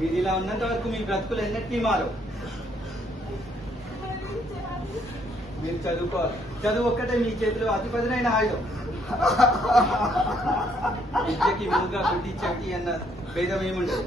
వీధిలా ఉన్నంత వరకు మీ బ్రతుకులు ఎన్నటికీ మారు. మీరు చదువుకోవాలి. చదువు ఒక్కటే మీ చేతిలో అతి పదునైన ఆయుధం. విద్యకి మూగ గుడ్డి చెవిటి అన్న భేదం ఏముండదు.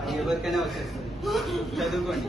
అది ఎవరికైనా వచ్చేస్తుంది. చదువుకోండి.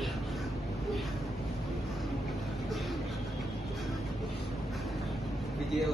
విద్య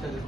చదువు.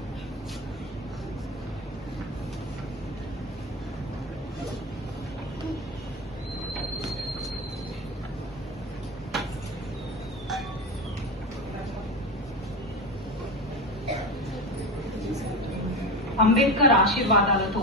అంబేద్కర్ ఆశీర్వాదాలతో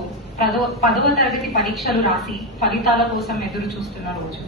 10వ తరగతి పరీక్షలు రాసి ఫలితాల కోసం ఎదురు చూస్తున్న రోజు.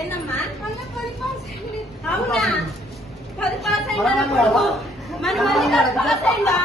ఏంటమ్మా అవునా 10 పాస్ అయిందా మన మళ్ళీ పాస్ అయిందా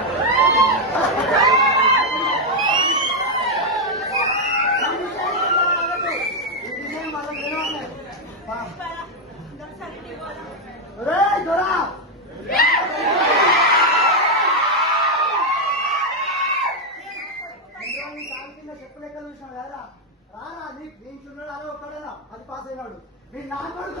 అది పాస్ అయినాడు. మీరు నా కొడుకు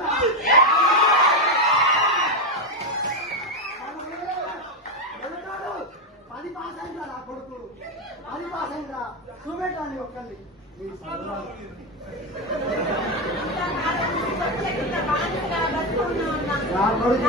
10 పాస్ అయిందా? నా కొడుకు 10 పాస్ అయిందా? చూపెట్టాలి ఒక్కరిని. నా కొడుకు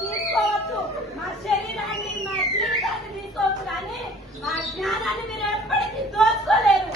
తీసుకోవచ్చు. మా శరీరాన్ని మా జీవితాన్ని తీసుకోవచ్చు, కానీ మా జ్ఞానాన్ని మీరు ఎప్పటికీ దోచుకోలేరు.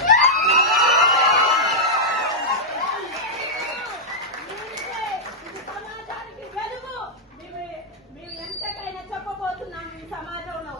సమాజానికి వెలుగు. మేము ఎంతకైనా చెప్పబోతున్నాము. ఈ సమాజంలో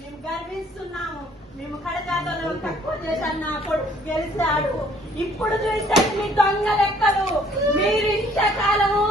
మేము గర్విస్తున్నాము. మేము కడజాతలో తక్కువ చేశాను, నా కొడుకు గెలిచాడు. ఇప్పుడు చూస్తే మీ దొంగ లెక్కలు. మీరు ఇంతకాలము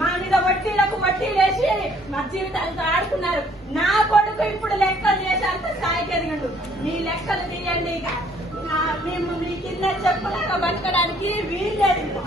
మా మీద వడ్డీలకు వడ్డీలేసి మా జీవితాలతో ఆడుకున్నారు. నా కొడుకు ఇప్పుడు లెక్కలు చేసేంత స్థాయికి ఎదిగండు. మీ లెక్కలు తీయండి. ఇక మేము మీ కింద చెప్పులాగా బతకడానికి వీల్లేదు.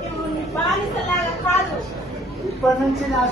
మేము మీ బానిసలాగా కాదు. ఇప్పటి నుంచి నా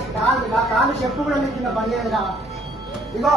కాలు చెప్పు కూడా మీ కింద బంద్ చేయదురా. ఇగో